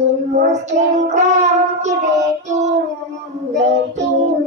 मुस्लिम कौम की बेटी हूँ,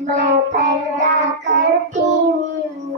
मैं पर्दा करती हूँ।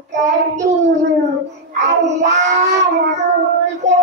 अल्लाह रसूल के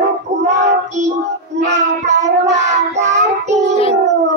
हुक्मों की मैं परवाह करती हूँ।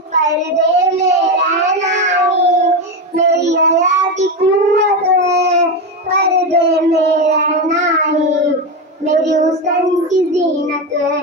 पर्दे में रहना ही मेरी हया की कुव्वत है। पर्दे में रहना ही मेरी हुस्न की जीनत है।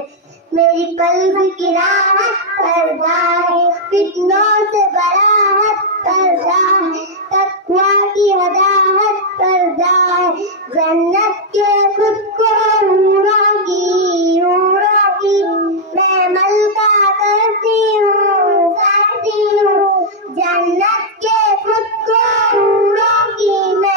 मेरी पल्ब की राहत पर्दा है, फितनों से बराहत पर्दा है, तक़वा की हदायत पर्दा है, जन्नत के खुद को